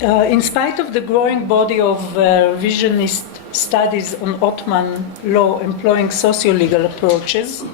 In spite of the growing body of revisionist studies on Ottoman law employing socio-legal approaches,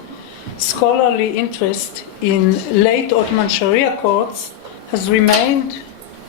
scholarly interest in late Ottoman Sharia courts has remained,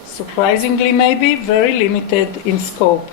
surprisingly maybe, very limited in scope.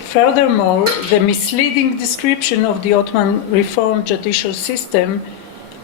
Furthermore, the misleading description of the Ottoman reform judicial system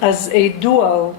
as a dual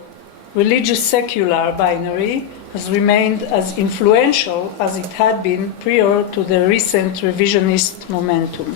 religious-secular binary has remained as influential as it had been prior to the recent revisionist momentum.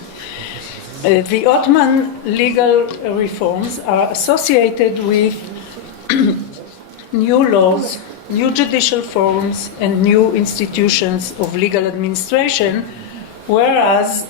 The Ottoman legal reforms are associated with new laws, new judicial forms, and new institutions of legal administration, whereas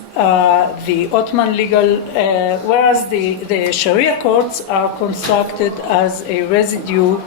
the Sharia courts are constructed as a residue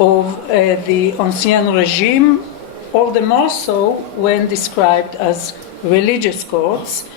of the Ancien regime, all the more so when described as religious courts,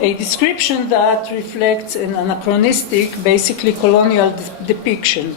a description that reflects an anachronistic, basically colonial depiction.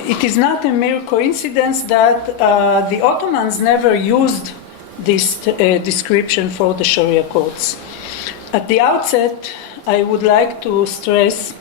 It is not a mere coincidence that the Ottomans never used this description for the Sharia courts. At the outset, I would like to stress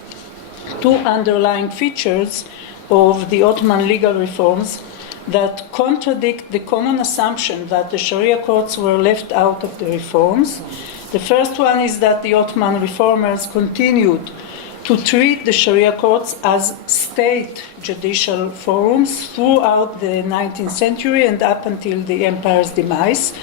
two underlying features of the Ottoman legal reforms that contradict the common assumption that the Sharia courts were left out of the reforms. The first one is that the Ottoman reformers continued to treat the Sharia courts as state judicial forums throughout the 19th century and up until the empire's demise.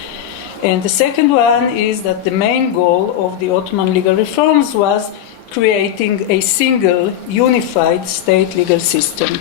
And the second one is that the main goal of the Ottoman legal reforms was creating a single, unified state legal system.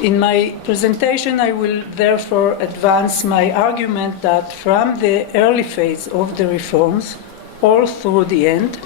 In my presentation, I will therefore advance my argument that from the early phase of the reforms, all through the end,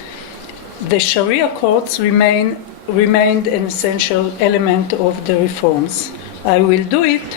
the Sharia courts remained an essential element of the reforms. I will do it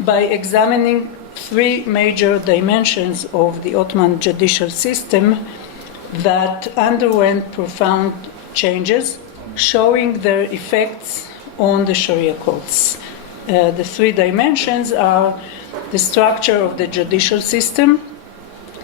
by examining three major dimensions of the Ottoman judicial system that underwent profound changes, showing their effects on the Sharia courts. The three dimensions are the structure of the judicial system,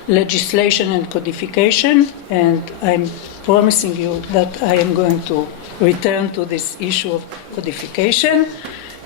legislation and codification, and I'm promising you that I am going to return to this issue of codification,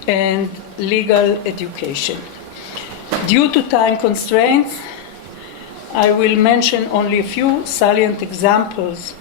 and legal education. Due to time constraints, I will mention only a few salient examples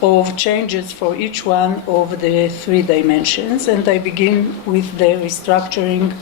of changes for each one of the three dimensions, and I begin with the restructuring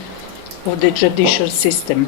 of the judicial system.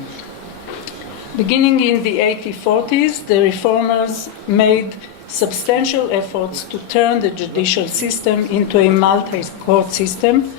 Beginning in the 1840s, the reformers made substantial efforts to turn the judicial system into a multi-court system.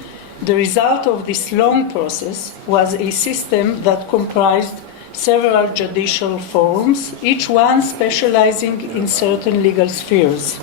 The result of this long process was a system that comprised several judicial forums, each one specializing in certain legal spheres.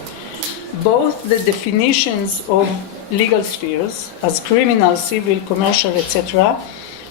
Both the definitions of legal spheres, as criminal, civil, commercial, etc.,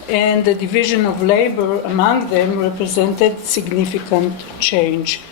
and the division of labor among them represented significant change.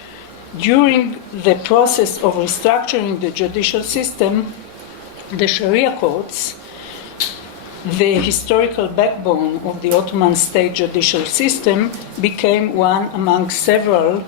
During the process of restructuring the judicial system, the Sharia courts, the historical backbone of the Ottoman state judicial system, became one among several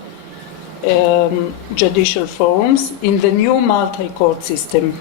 judicial forums in the new multi-court system.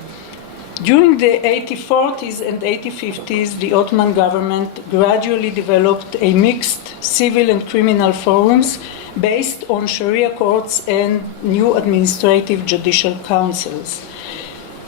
During the 1840s and 1850s, the Ottoman government gradually developed a mixed civil and criminal forums based on Sharia courts and new administrative judicial councils.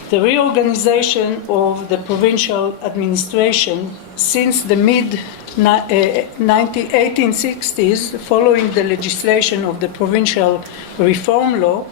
The reorganization of the provincial administration since the mid-1860s, following the legislation of the provincial reform law,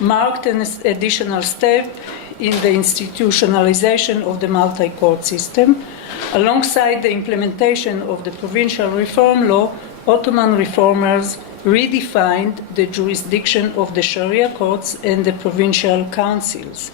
marked an additional step in the institutionalization of the multi-court system. Alongside the implementation of the provincial reform law, Ottoman reformers redefined the jurisdiction of the Sharia courts and the provincial councils.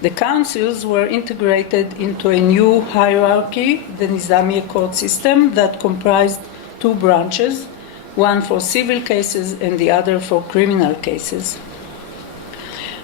The councils were integrated into a new hierarchy, the Nizamiye court system, that comprised two branches, one for civil cases and the other for criminal cases.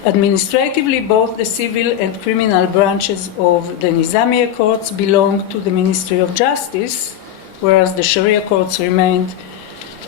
Administratively, both the civil and criminal branches of the Nizamiye courts belonged to the Ministry of Justice, whereas the Sharia courts remained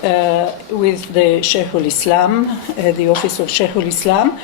with the Sheikhul Islam, the Office of Sheikhul Islam.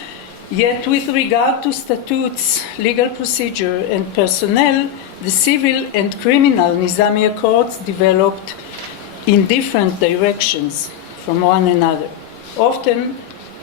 Yet with regard to statutes, legal procedure, and personnel, the civil and criminal Nizamiya courts developed in different directions from one another. Often,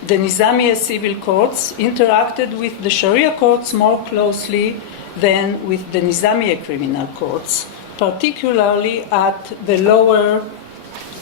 the Nizamiya civil courts interacted with the Sharia courts more closely than with the Nizamiya criminal courts, particularly at the lower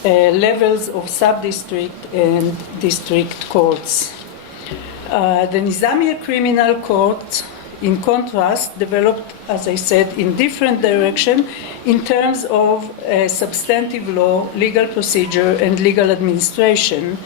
levels of sub-district and district courts. The Nizamiya criminal court, in contrast, developed, as I said, in different directions in terms of substantive law, legal procedure, and legal administration.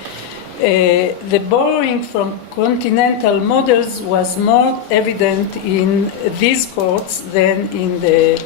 The borrowing from continental models was more evident in these courts than in the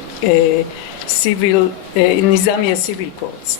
Nizamiya civil courts.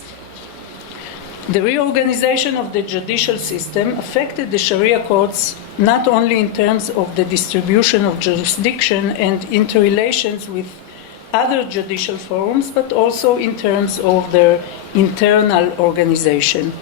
The reorganization of the judicial system affected the Sharia courts not only in terms of the distribution of jurisdiction and interrelations with other judicial forums, but also in terms of their internal organization.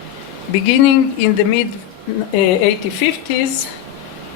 Beginning in the mid-1850s,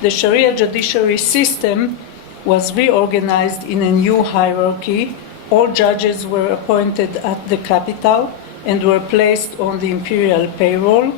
the Sharia judiciary system was reorganized in a new hierarchy. All judges were appointed at the capital and were placed on the imperial payroll.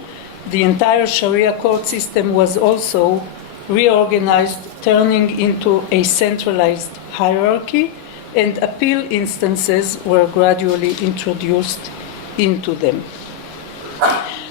The entire Sharia court system was also reorganized, turning into a centralized hierarchy, and appeal instances were gradually introduced into them.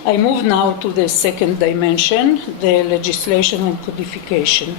I move now to the second dimension, the legislation and codification.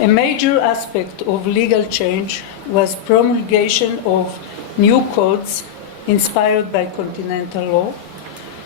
A major aspect of legal change was promulgation of new codes inspired by continental law,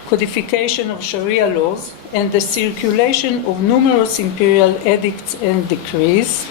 codification of Sharia laws, and the circulation of numerous imperial edicts and decrees.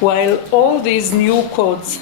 While all these new codes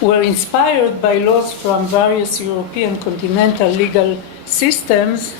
were inspired by laws from various European continental legal systems,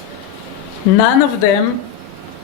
none of them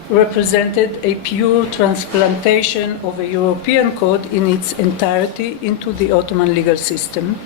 represented a pure transplantation of a European code in its entirety into the Ottoman legal system.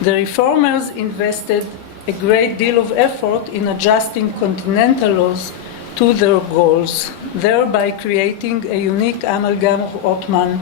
The reformers invested a great deal of effort in adjusting continental laws to their goals, thereby creating a unique amalgam of Ottoman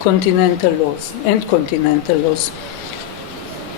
continental laws and continental laws.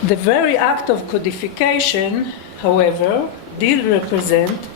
The very act of codification, however, did represent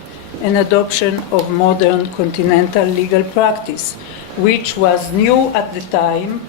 an adoption of modern continental legal practice, which was new at the time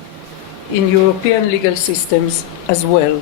in European legal systems as well.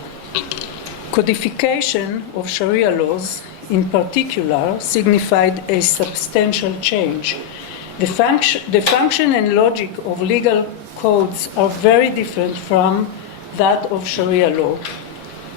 Codification of Sharia laws, in particular, signified a substantial change. The function and logic of legal codes are very different from that of Sharia law.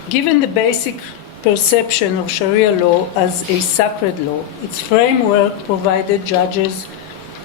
Given the basic perception of Sharia law as a sacred law, its framework provided judges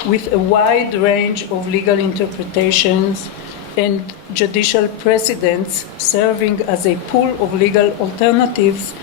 with a wide range of legal interpretations and judicial precedents, serving as a pool of legal alternatives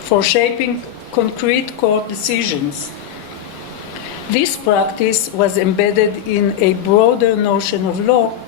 for shaping concrete court decisions. This practice was embedded in a broader notion of law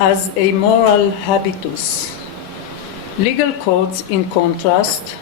as a moral habitus. Legal codes, in contrast,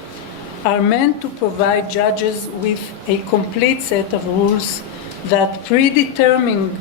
are meant to provide judges with a complete set of rules that predetermine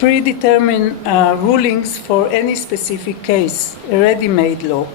rulings for any specific case, a ready-made law.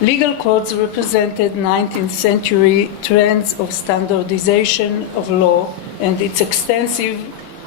Legal codes represented 19th century trends of standardization of law and its extensive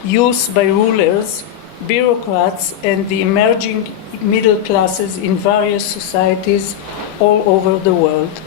use by rulers, bureaucrats, and the emerging middle classes in various societies all over the world.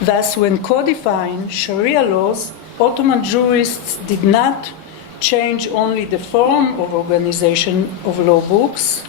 Thus, when codifying Sharia laws, Ottoman jurists did not change only the form of organization of law books.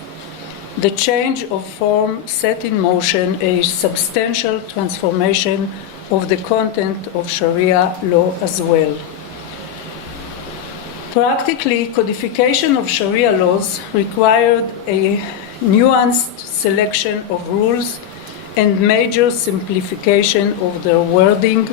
The change of form set in motion a substantial transformation of the content of Sharia law as well. Practically, codification of Sharia laws required a nuanced selection of rules and major simplification of their wording,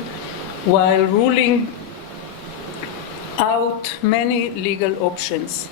while ruling out many legal options.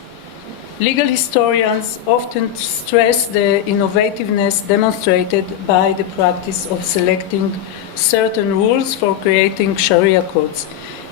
Legal historians often stress the innovativeness demonstrated by the practice of selecting certain rules for creating Sharia codes.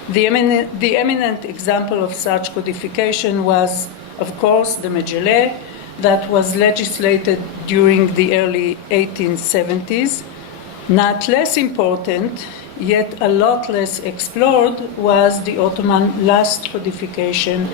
The eminent example of such codification was, of course, the Mejeleh, that was legislated during the early 1870s. Not less important, yet a lot less explored, was the Ottoman last codification,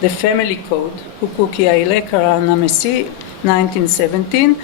the Family Code, Hukuki Aile Karar-Namesi, 1917.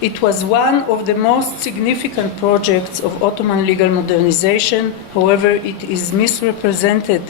It was one of the most significant projects of Ottoman legal modernization. However, it is misrepresented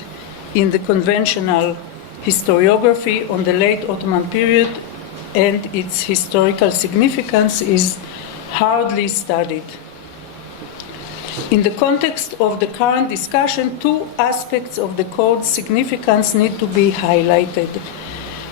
in the conventional historiography on the late Ottoman period, and its historical significance is hardly studied. In the context of the current discussion, two aspects of the code's significance need to be highlighted.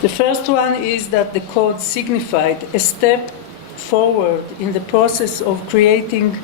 The first one is that the code signified a step forward in the process of creating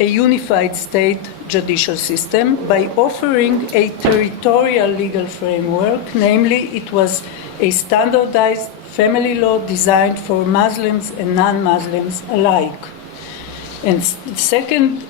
a unified state judicial system by offering a territorial legal framework, namely, it was a standardized family law designed for Muslims and non-Muslims alike. And the second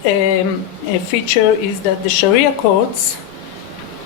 feature is that the Sharia courts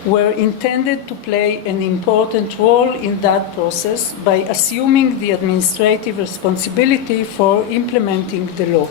were intended to play an important role in that process by assuming the administrative responsibility for implementing the law.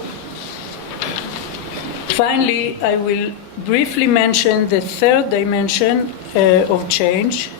Finally, I will briefly mention the third dimension of change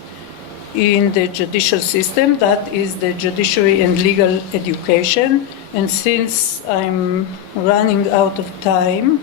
in the judicial system, that is the judiciary and legal education. And since I'm running out of time,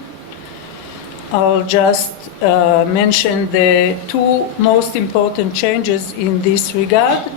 I'll just mention the two most important changes in this regard.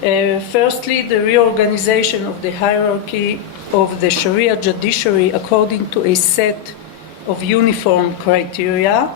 Firstly, the reorganization of the hierarchy of the Sharia judiciary according to a set of uniform criteria.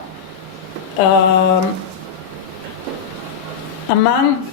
Among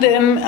them,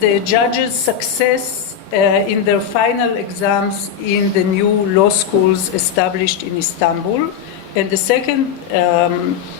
the judges' success in their final exams in the new law schools established in Istanbul. And the second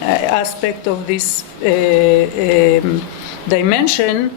aspect of this dimension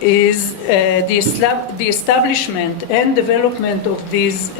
is the establishment and development of these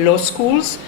law schools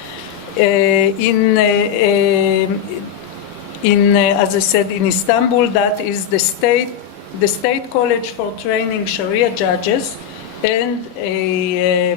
as I said, in Istanbul, that is the state college for training Sharia judges, and a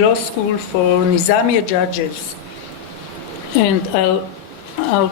law school for Nizamiya judges. And I'll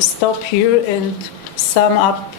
stop here and sum up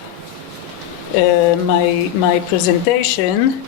my presentation.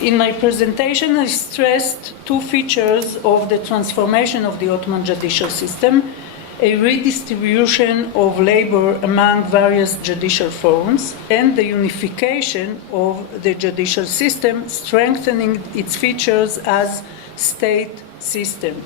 In my presentation, I stressed two features of the transformation of the Ottoman judicial system: a redistribution of labor among various judicial forms, and the unification of the judicial system, strengthening its features as state system.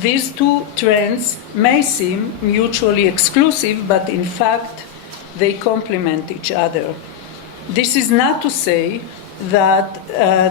These two trends may seem mutually exclusive, but in fact, they complement each other. This is not to say that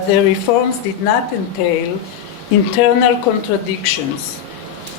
the reforms did not entail internal contradictions.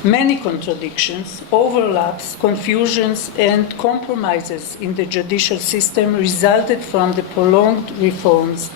Many contradictions, overlaps, confusions, and compromises in the judicial system resulted from the prolonged reforms.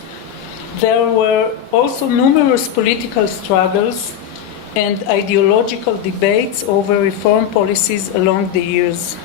There were also numerous political struggles and ideological debates over reform policies along the years.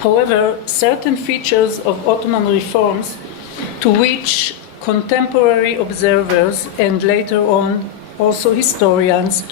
However, certain features of Ottoman reforms, to which contemporary observers and later on also historians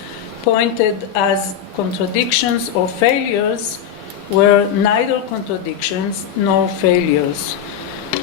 pointed as contradictions or failures, were neither contradictions nor failures.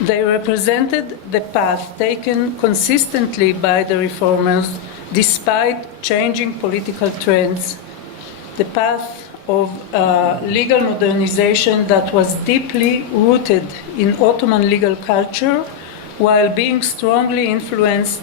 They represented the path taken consistently by the reformers despite changing political trends, the path of legal modernization that was deeply rooted in Ottoman legal culture, while being strongly influenced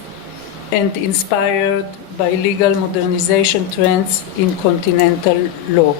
and inspired by legal modernization trends in continental law.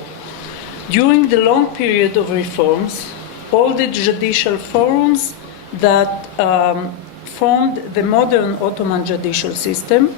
During the long period of reforms, all the judicial forums that formed the modern Ottoman judicial system,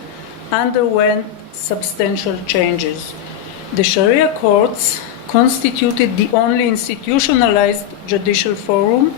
underwent substantial changes. The Sharia courts constituted the only institutionalized judicial forum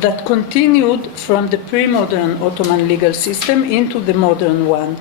that continued from the pre-modern Ottoman legal system into the modern one.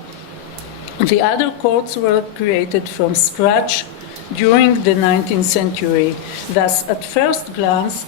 The other courts were created from scratch during the 19th century. Thus, at first glance,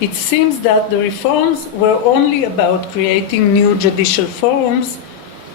it seems that the reforms were only about creating new judicial forums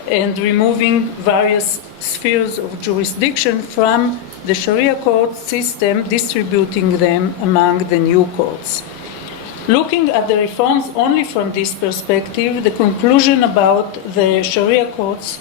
and removing various spheres of jurisdiction from the Sharia court system, distributing them among the new courts. Looking at the reforms only from this perspective, the conclusion about the Sharia courts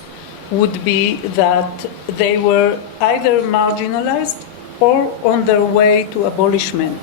would be that they were either marginalized or on their way to abolishment.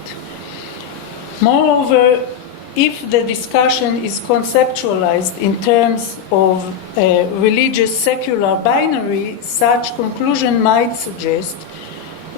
Moreover, if the discussion is conceptualized in terms of a religious secular binary, such conclusion might suggest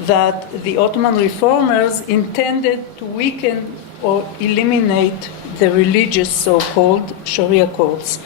that the Ottoman reformers intended to weaken or eliminate the religious so-called Sharia courts.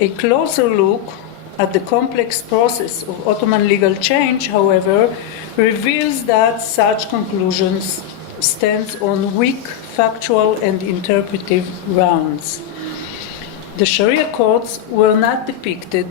A closer look at the complex process of Ottoman legal change, however, reveals that such conclusions stand on weak factual and interpretive grounds. The Sharia courts were not depicted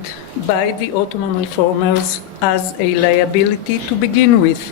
by the Ottoman reformers as a liability to begin with.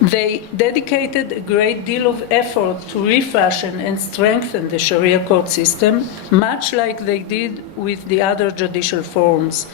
They dedicated a great deal of effort to refashion and strengthen the Sharia court system, much like they did with the other judicial forms.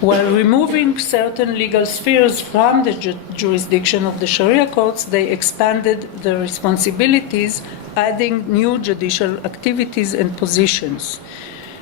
While removing certain legal spheres from the jurisdiction of the Sharia courts, they expanded their responsibilities, adding new judicial activities and positions.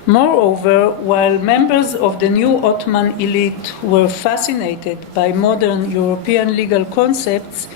Moreover, while members of the new Ottoman elite were fascinated by modern European legal concepts,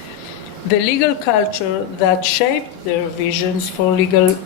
the legal culture that shaped their visions for legal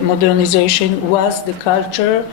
modernization was the culture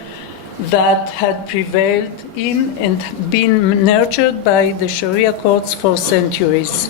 that had prevailed in and been nurtured by the Sharia courts for centuries.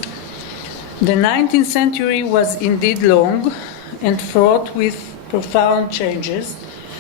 The 19th century was indeed long and fraught with profound changes.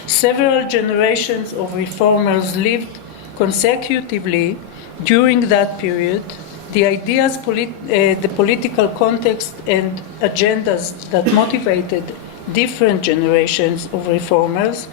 Several generations of reformers lived consecutively during that period. The ideas, the political context, and agendas that motivated different generations of reformers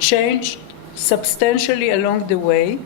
changed substantially along the way,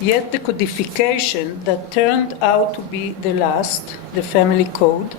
yet the codification that turned out to be the last, the Family Code,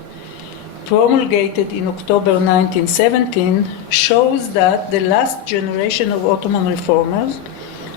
promulgated in October 1917, shows that the last generation of Ottoman reformers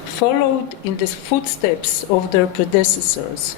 followed in the footsteps of their predecessors.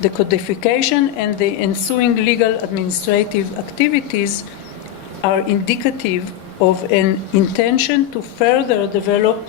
The codification and the ensuing legal administrative activities are indicative of an intention to further develop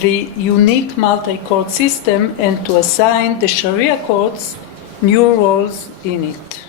the unique multi-court system and to assign the Sharia courts new roles in it.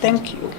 Thank you.